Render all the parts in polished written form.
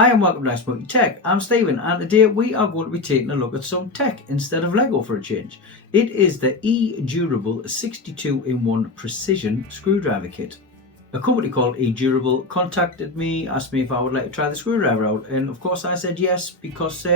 Hi and welcome to Nice Monkey Tech. I'm Stephen and today we are going to be taking a look at some tech instead of Lego for a change. It is the E-Durable 62-in-1 Precision Screwdriver Kit. A company called E-Durable contacted me, asked me if I would like to try the screwdriver out, and of course I said yes because,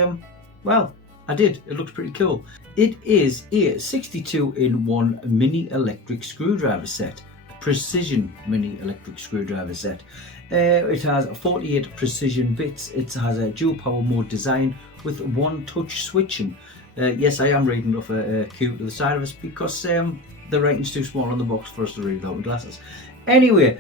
well, I did. It looks pretty cool. It is a 62-in-1 mini electric screwdriver set. Precision mini electric screwdriver set. It has 48 precision bits. It has a dual power mode design with one touch switching. Yes, I am reading off a cue to the side of us because the writing's too small on the box for us to read without my glasses. Anyway,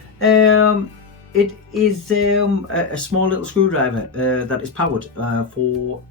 it is a small little screwdriver that is powered for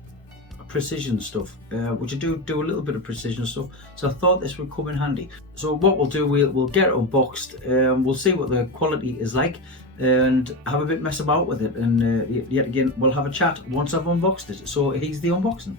precision stuff, which I do a little bit of precision stuff, so I thought this would come in handy. So what we'll do, we'll get it unboxed, we'll see what the quality is like and have a bit mess about with it, and yet again we'll have a chat once I've unboxed it. So here's the unboxing.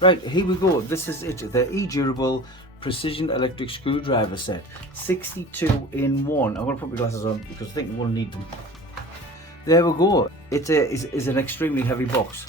Right, here we go. This is it, the E-Durable Precision Electric Screwdriver Set, 62-in-1. I'm going to put my glasses on because I think we'll need them. There we go. It is an extremely heavy box.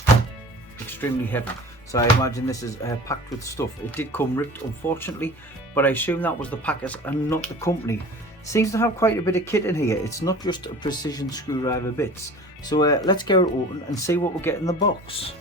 Extremely heavy, so I imagine this is packed with stuff. It did come ripped, unfortunately, but I assume that was the packers and not the company. Seems to have quite a bit of kit in here. It's not just precision screwdriver bits. So let's get it open and see what we'll get in the box.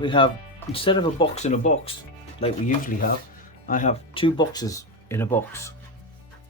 We have, instead of a box in a box like we usually have, I have two boxes in a box.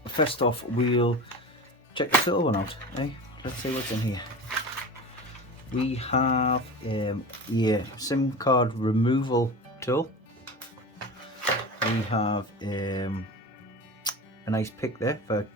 First off, we'll check the little one out. Let's see what's in here. We have SIM card removal tool. We have a nice pick there for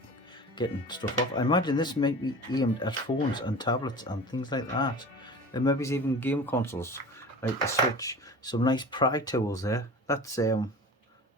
getting stuff off. I imagine this might be aimed at phones and tablets and things like that. And maybe even game consoles like the Switch. Some nice pry tools there. That's nice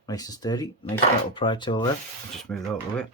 and sturdy. Nice metal pry tool there. I'll just move that out of the way.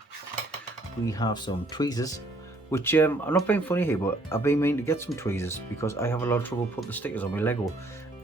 We have some tweezers, which I'm not being funny here, but I've been meaning to get some tweezers because I have a lot of trouble putting the stickers on my Lego,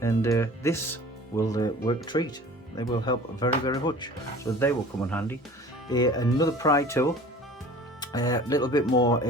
and this will work a treat. They will help very, very much, so they will come in handy. Another pry tool, a little bit more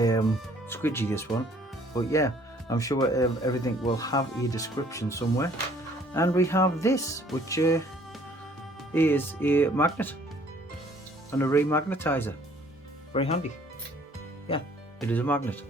squidgy this one, but yeah, I'm sure everything will have a description somewhere. And we have this, which is a magnet and a remagnetizer. Very handy. Yeah. It is a magnet.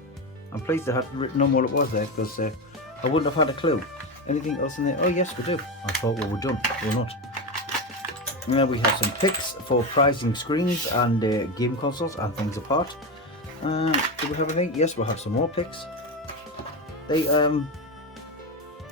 I'm pleased I hadn't written on what it was there because I wouldn't have had a clue. Anything else in there? Oh yes, we do. I thought, well, we're done. We're not. Now we have some picks for prizing screens and game consoles and things apart. Do we have anything? Yes, we'll have some more picks. They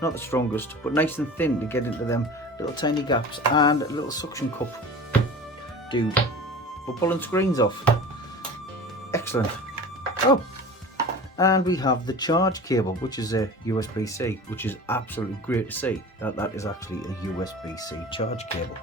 not the strongest, but nice and thin to get into them little tiny gaps, and a little suction cup dude for pulling screens off. Excellent. Oh, and we have the charge cable, which is a USB-C, which is absolutely great to see that is actually a USB-C charge cable.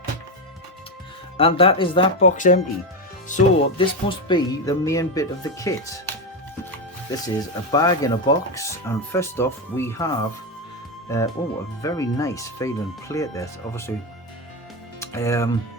And that is that box empty. So this must be the main bit of the kit. This is a bag in a box, and first off we have a very nice feeling plate there, so obviously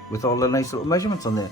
with all the nice little measurements on there.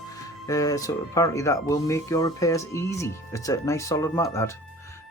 So apparently that will make your repairs easy. It's a nice solid mat, that.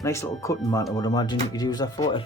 Nice little cutting mat, I would imagine you could use that for.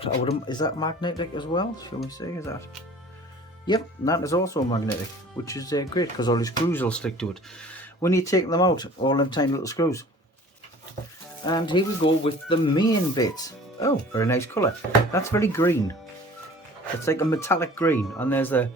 Is that magnetic as well? Shall we say, is that? Yep, that is also magnetic, which is great because all the screws will stick to it. When you take them out, all them tiny little screws. And here we go with the main bit. Oh, very nice colour. That's very green. It's like a metallic green, and there's the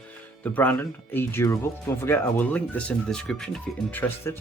branding, E-Durable. Don't forget, I will link this in the description if you're interested.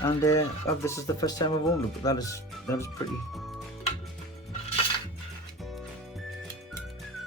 And this is the first time I've owned it, but that is pretty.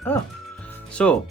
Oh, so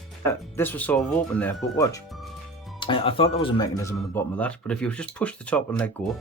this was sort of open there, but watch. I thought there was a mechanism in the bottom of that, but if you just push the top and let go,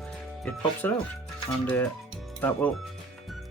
it pops it out, and that will,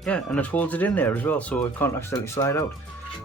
yeah, and it holds it in there as well, so it can't accidentally slide out.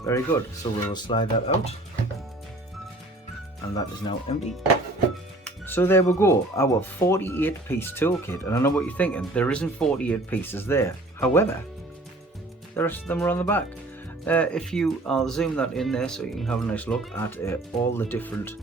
Very good. So we will slide that out. And that is now empty. So there we go, our 48 piece toolkit. And I know what you're thinking, there isn't 48 pieces there. However, the rest of them are on the back. I'll zoom that in there so you can have a nice look at all the different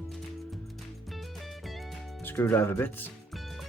screwdriver bits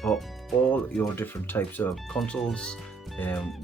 for all your different types of consoles,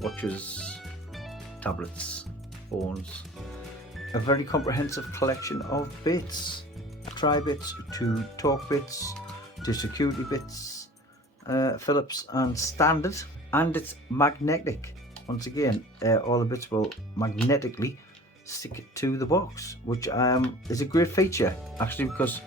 watches, tablets, phones. A very comprehensive collection of bits. Tri bits to talk bits to security bits, Phillips and standard, and it's magnetic. Once again, all the bits will magnetically stick to the box, which is a great feature actually, because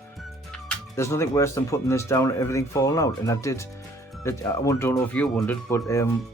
there's nothing worse than putting this down and everything falling out. And I don't know if you wondered, but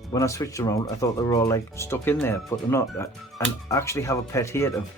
when I switched around, I thought they were all like stuck in there, but they're not. And I actually have a pet hate of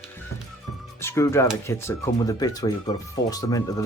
screwdriver kits that come with the bits where you've got to force them into the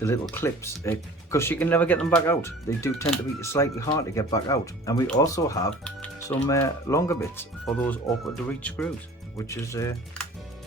little clips, because you can never get them back out. They do tend to be slightly hard to get back out. And we also have some longer bits for those awkward to reach screws, which is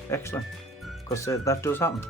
excellent, because that does happen.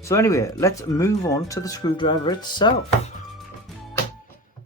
So anyway, let's move on to the screwdriver itself.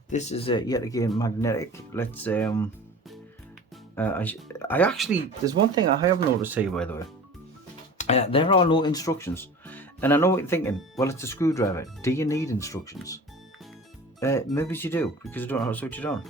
This is yet again magnetic. Let's I actually, there's one thing I have noticed here, by the way. There are no instructions, and I know what you're thinking. Well, it's a screwdriver. Do you need instructions? Maybe you do, because I don't know how to switch it on.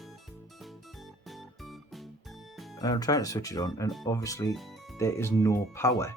I'm trying to switch it on, and obviously there is no power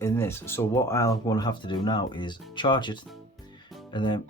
in this. So what I'm going to have to do now is charge it, and then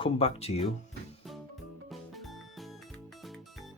come back to you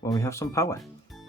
when we have some power.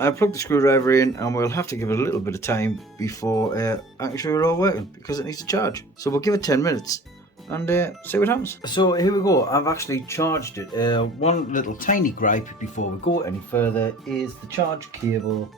I plugged the screwdriver in, and we'll have to give it a little bit of time before actually we're all working, because it needs to charge. So we'll give it 10 minutes and see what happens. So here we go. I've actually charged it. One little tiny gripe before we go any further is the charge cable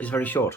is very short.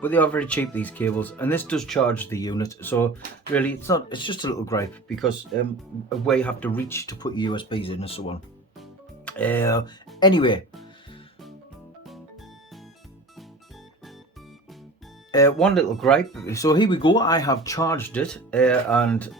But they are very cheap, these cables, and this does charge the unit. So really, it's just a little gripe, because where you have to reach to put your USBs in and so on. Anyway, one little gripe. So here we go. I have charged it, and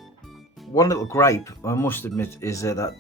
one little gripe I must admit is that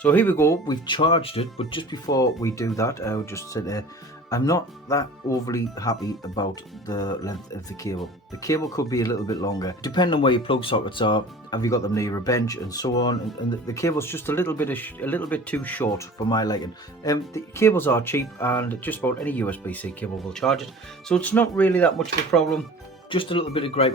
so here we go. We've charged it, but just before we do that, I would just say I'm not that overly happy about the length of the cable. The cable could be a little bit longer, depending on where your plug sockets are. Have you got them near a bench and so on? And the cable's just a little bit too short for my liking. The cables are cheap, and just about any USB-C cable will charge it, so it's not really that much of a problem. Just a little bit of gripe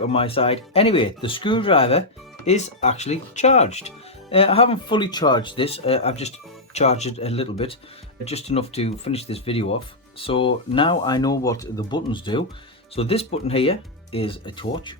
on my side. Anyway, the screwdriver is actually charged. I haven't fully charged this. I've just charged it a little bit, just enough to finish this video off. So now I know what the buttons do. So this button here is a torch,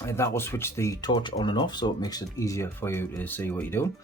and that will switch the torch on and off, so it makes it easier for you to see what you're doing.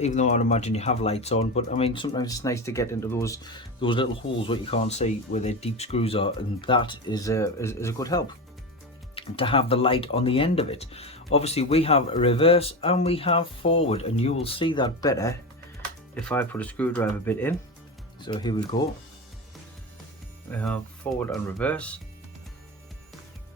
Even though I'd imagine you have lights on, but I mean, sometimes it's nice to get into those little holes where you can't see where the deep screws are, and that is a good help to have the light on the end of it. Obviously we have reverse and we have forward, and you will see that better if I put a screwdriver bit in. So here we go. We have forward and reverse,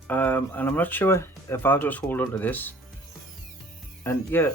and I'm not sure if I'll just hold on to this, and yeah,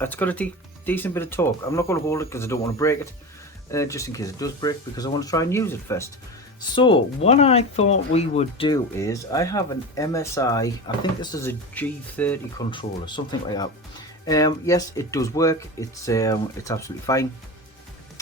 it's got a decent bit of torque. I'm not going to hold it because I don't want to break it, just in case it does break, because I want to try and use it first. So what I thought we would do is, I have an MSI, I think this is a G30 controller, something like that. Yes, it does work. It's absolutely fine.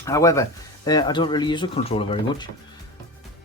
However, I don't really use a controller very much,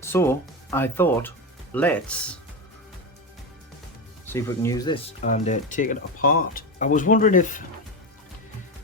so I thought, let's see if we can use this and take it apart. I was wondering if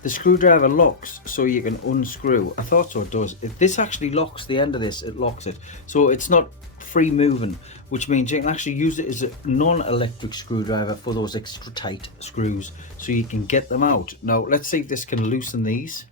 the screwdriver locks so you can unscrew. I thought so, it does. If this actually locks the end of this, it locks it, so it's not free moving, which means you can actually use it as a non-electric screwdriver for those extra tight screws, so you can get them out. Now let's see if this can loosen these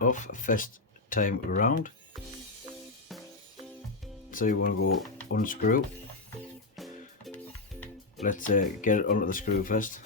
off first time around. So you want to go unscrew. Let's get it onto the screw first.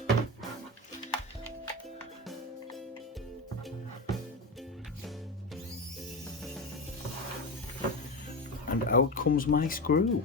And out comes my screw.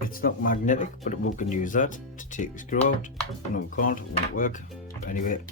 It's not magnetic, but we can use that to take the screw out. No, we can't, it won't work. Anyway,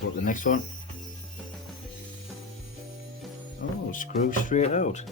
go to the next one. Oh, screw straight out.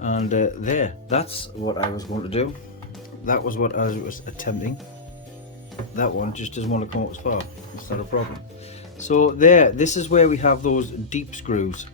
And there, that's what I was going to do. that was what I was attempting. That one just doesn't want to come up as far. It's not a problem. So there, this is where we have those deep screws,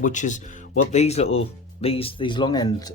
which is what these long end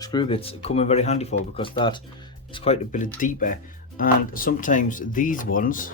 screw bits come in very handy for, because that is quite a bit deeper, and sometimes these ones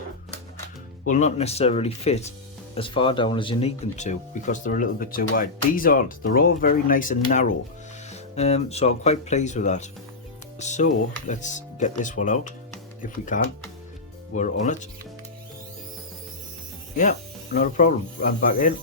will not necessarily fit as far down as you need them to because they're a little bit too wide. These aren't, they're all very nice and narrow, so I'm quite pleased with that. So let's get this one out if we can. We're on it. Yeah, not a problem. And back in.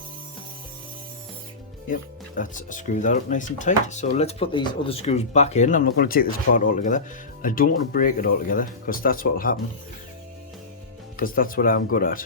Yep, let's screw that up nice and tight. So let's put these other screws back in. I'm not going to take this apart altogether. I don't want to break it altogether because that's what will happen. Because that's what I'm good at.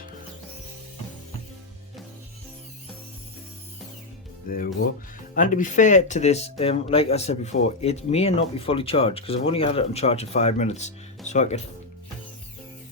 There we go. And to be fair to this, like I said before, it may not be fully charged because I've only had it on charge for 5 minutes, so I could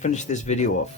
finish this video off.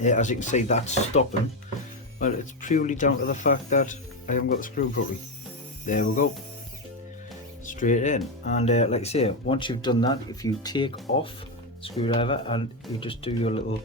Yeah, as you can see, that's stopping, but it's purely down to the fact that I haven't got the screw properly. There we go, straight in. And like I say, once you've done that, if you take off the screwdriver and you just do your little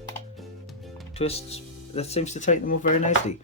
twists, that seems to tighten them up very nicely.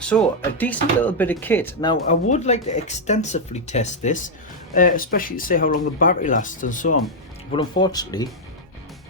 So a decent little bit of kit. Now I would like to extensively test this, especially to see how long the battery lasts and so on, but unfortunately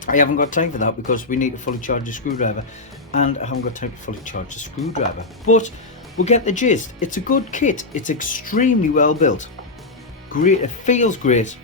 I haven't got time for that because we need to fully charge the screwdriver, and I haven't got time to fully charge the screwdriver. But we'll get the gist. It's a good kit. It's extremely well built. Great. It feels great.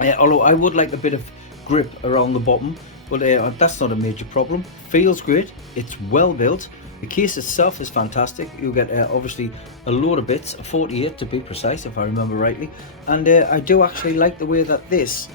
Although I would like a bit of grip around the bottom, but that's not a major problem. Feels great. It's well built. The case itself is fantastic. You'll get obviously a load of bits, 48 to be precise, if I remember rightly. And I do actually like the way that this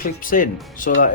clips in, so that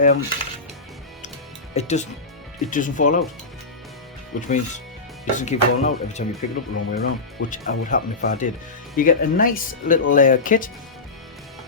it doesn't fall out, which means it doesn't keep falling out every time you pick it up the wrong way around, which would happen if I did. You get a nice little kit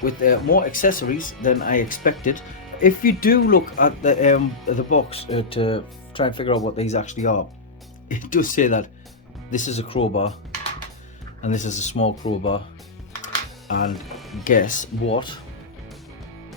with more accessories than I expected. If you do look at the box to try and figure out what these actually are, it does say that this is a crowbar and this is a small crowbar, and guess what?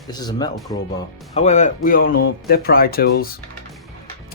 This is a metal crowbar. However, we all know they're pry tools,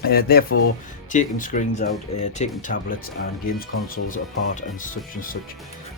therefore taking screens out, taking tablets and games consoles apart and such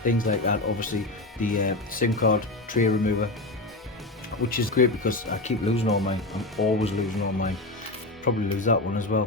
things like that. Obviously the SIM card tray remover, which is great because I keep losing all mine. I'm always losing all mine. Probably lose that one as well,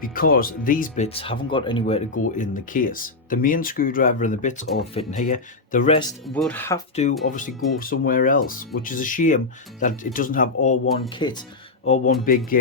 because these bits haven't got anywhere to go in the case. The main screwdriver and the bits all fit in here. The rest would have to obviously go somewhere else, which is a shame that it doesn't have all one kit or one big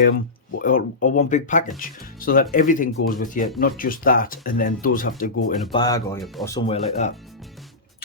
or one big package, so that everything goes with you, not just that, and then those have to go in a bag or somewhere like that.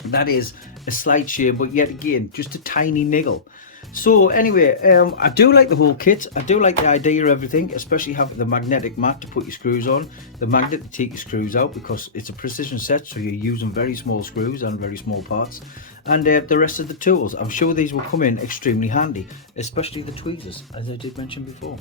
That is a slight shame, but yet again, just a tiny niggle. So anyway, I do like the whole kit. I do like the idea of everything, especially having the magnetic mat to put your screws on, the magnet to take your screws out, because it's a precision set, so you're using very small screws and very small parts, and the rest of the tools. I'm sure these will come in extremely handy, especially the tweezers, as I did mention before.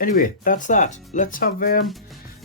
Anyway, that's that. Let's have a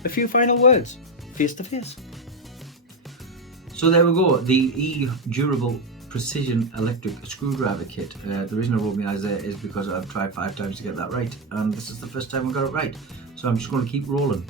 few final words, face to face. So there we go, the E-Durable Precision Electric Screwdriver Kit. The reason I rolled my eyes there is because I've tried 5 times to get that right, and this is the first time I got it right, so I'm just going to keep rolling.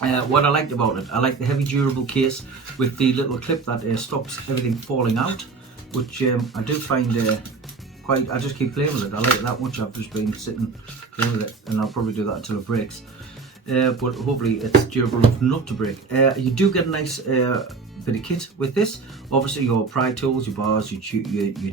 What I liked about it, I like the heavy durable case with the little clip that stops everything falling out, which I do find I just keep playing with it. I like it that much. I've just been sitting playing with it, and I'll probably do that until it breaks, but hopefully it's durable enough not to break. You do get a nice bit of kit with this. Obviously your pry tools, your bars, your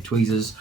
tweezers,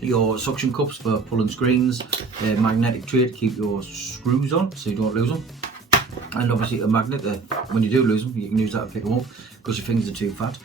your suction cups for pulling screens, magnetic tray to keep your screws on so you don't lose them, and obviously a magnet that when you do lose them you can use that to pick them up because your fingers are too fat,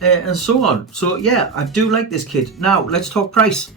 and so on. So yeah, I do like this kit. Now let's talk price.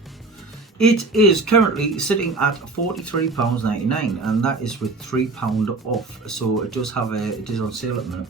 It is currently sitting at £43.99, and that is with £3 off, so it does have it is on sale at the minute.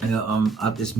At this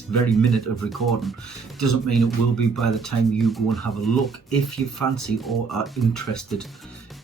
very minute of recording. Doesn't mean it will be by the time you go and have a look if you fancy or are interested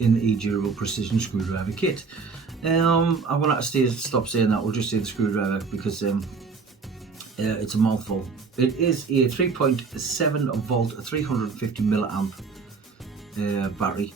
in the E-Durable Precision Screwdriver Kit. I'm going to have to stop saying that. We'll just say the screwdriver because It's a mouthful. It is a 3.7 volt 350 milliamp battery,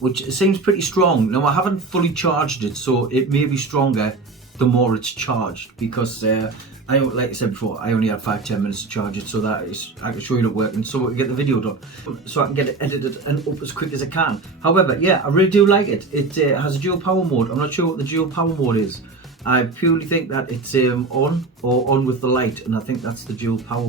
which seems pretty strong. Now I haven't fully charged it, so it may be stronger the more it's charged, because like I said before, I only had 5-10 minutes to charge it, so that is, I can show you it working, so we can get the video done, so I can get it edited and up as quick as I can. However, yeah, I really do like it. It has a dual power mode. I'm not sure what the dual power mode is. I purely think that it's on or on with the light, and I think that's the dual power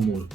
mode.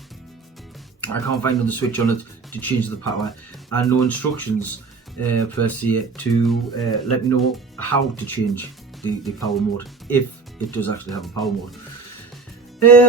I can't find another switch on it to change the power, and no instructions per se to let me know how to change the power mode, if it does actually have a power mode.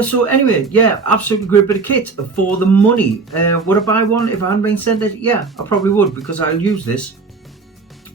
So anyway, yeah, absolutely great bit of kit for the money. Would I buy one if I hadn't been sent it? Yeah, I probably would, because I'll use this.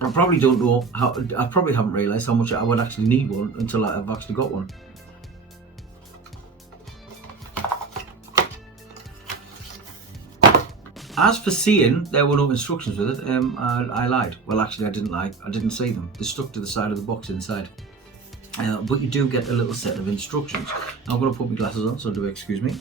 I probably don't know how, I probably haven't realised how much I would actually need one until I've actually got one. As for seeing there were no instructions with it, I lied. Well, actually I didn't lie, I didn't see them. They're stuck to the side of the box inside. But you do get a little set of instructions. Now I'm going to put my glasses on, so do excuse me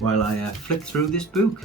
while I flick through this book.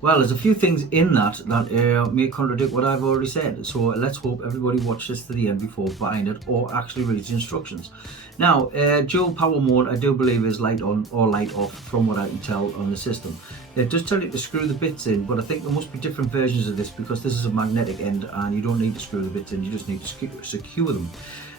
Well, there's a few things in that may contradict what I've already said, so let's hope everybody watches to the end before buying it or actually reads the instructions. Now, dual power mode I do believe is light on or light off from what I can tell on the system. It does tell you to screw the bits in, but I think there must be different versions of this, because this is a magnetic end and you don't need to screw the bits in, you just need to secure them.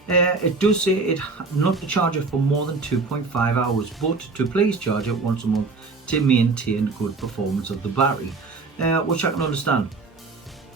It does say it not to charge it for more than 2.5 hours, but to please charge it once a month to maintain good performance of the battery, which I can understand.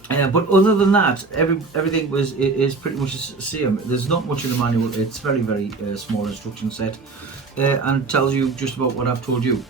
But other than that, everything is pretty much the same. There's not much in the manual. It's very small instruction set, and tells you just about what I've told you.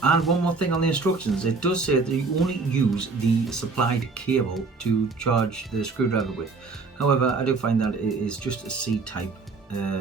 And one more thing on the instructions, it does say that you only use the supplied cable to charge the screwdriver with. However, I do find that it is just a C-type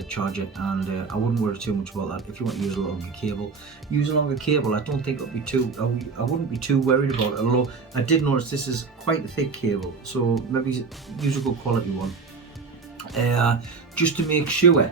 charger, and I wouldn't worry too much about that. If you want to use a longer cable, use a longer cable. I don't think it'll be too, I wouldn't be too worried about it, although I did notice this is quite a thick cable, so maybe use a good quality one, just to make sure.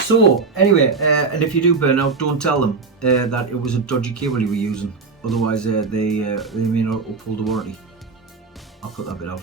So anyway, and if you do burn out, don't tell them that it was a dodgy cable you were using, otherwise they may not uphold the warranty. I'll cut that bit out.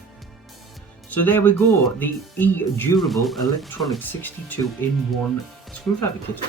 So there we go, the E-Durable Electronic 62-in-1 screwdriver kit.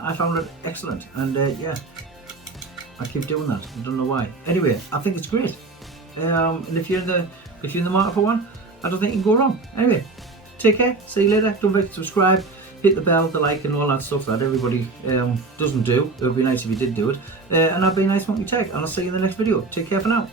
I found it excellent, and yeah, I keep doing that. I don't know why. Anyway, I think it's great. And if you're in the market for one, I don't think you can go wrong. Anyway, take care. See you later. Don't forget to subscribe, hit the bell, the like, and all that stuff that everybody doesn't do. It would be nice if you did do it. And I've been Nice Monkey Tech, and I'll see you in the next video. Take care for now.